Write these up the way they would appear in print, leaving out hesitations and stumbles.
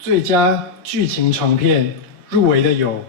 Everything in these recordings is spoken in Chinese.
最佳剧情长片入围的有《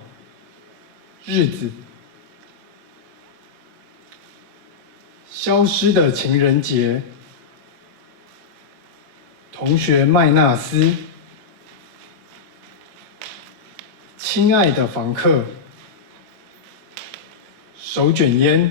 日子》、《消失的情人节》、《同学麦纳斯》、《亲爱的房客》、《手卷烟》。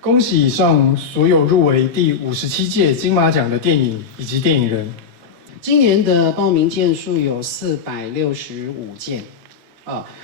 恭喜以上所有入围第57届金马奖的电影以及电影人。今年的报名件数有465件，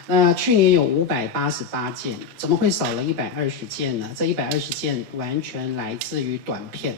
那去年有588件，怎么会少了120件呢？这120件完全来自于短片，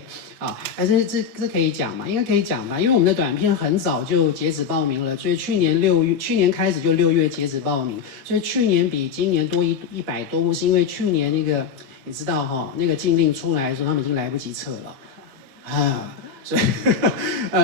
但是这可以讲吗？应该可以讲吧，因为我们的短片很早就截止报名了，所以去年开始就6月截止报名，所以去年比今年多100多部，是因为去年那个你知道哈，那个禁令出来的时候，他们已经来不及撤了，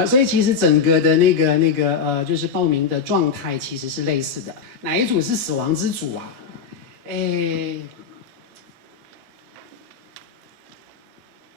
所以其实整个的就是报名的状态其实是类似的。哪一组是死亡之组啊？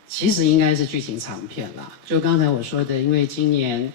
其实应该是剧情长片啦。就刚才我说的，因为今年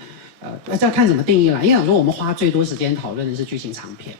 这要看怎么定义啦。应该讲说，我们花最多时间讨论的是剧情长片。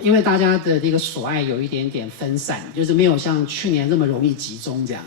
因为大家的这个所爱有一点点分散，就是没有像去年那么容易集中这样，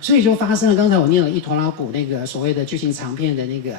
所以就发生了刚才我念了一坨拉古那个所谓的剧情长片的那个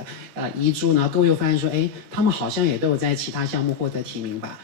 遗珠，然后各位又发现说，他们好像也都有在其他项目获得提名吧，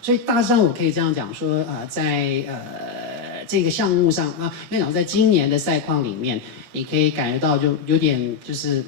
所以大致上我可以这样讲说，在这个项目上因为讲在今年的赛况里面，你可以感觉到就有点就是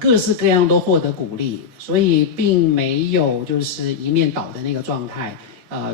各式各样都获得鼓励，所以并没有就是一面倒的那个状态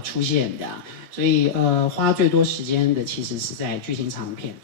出现的，所以花最多时间的其实是在剧情长片。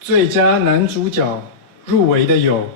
最佳男主角入围的有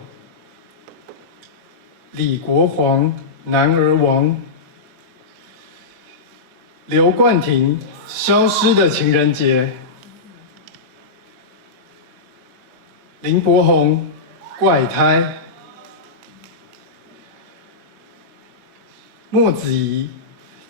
李国煌《男儿王》、刘冠廷《消失的情人节》、林柏宏怪胎，莫子仪，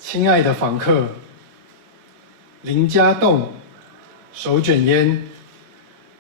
亲爱的房客，林家栋，手卷烟，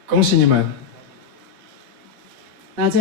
恭喜你们！那在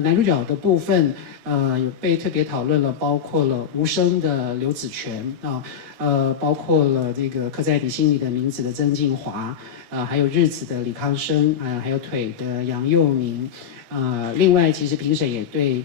男主角的部分，有被特别讨论了，包括了无声的刘子权包括了这个刻在你心里的名字的曾敬骅，还有日子的李康生，还有腿的杨佑宁。另外，其实评审也对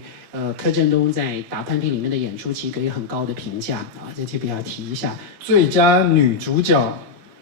柯震东在《打喷嚏》里面的演出其实给予很高的评价这特别要提一下。最佳女主角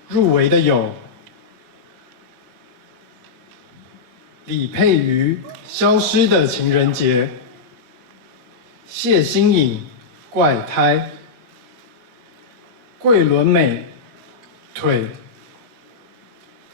入围的有李佩瑜《消失的情人节》、谢欣颖《怪胎》、桂纶镁腿、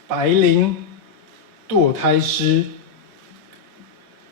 白灵堕胎师、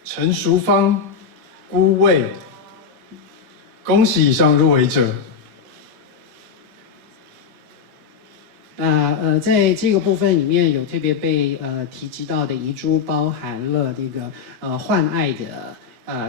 陈淑芳孤味。恭喜以上入围者。那在这个部分里面有特别被提及到的遗珠，包含了这个幻爱的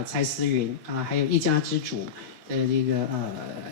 蔡思芸还有一家之主的这个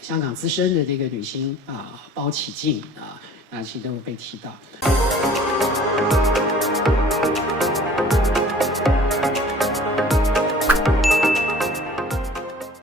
香港资深的这个女星包起静其实都有被提到。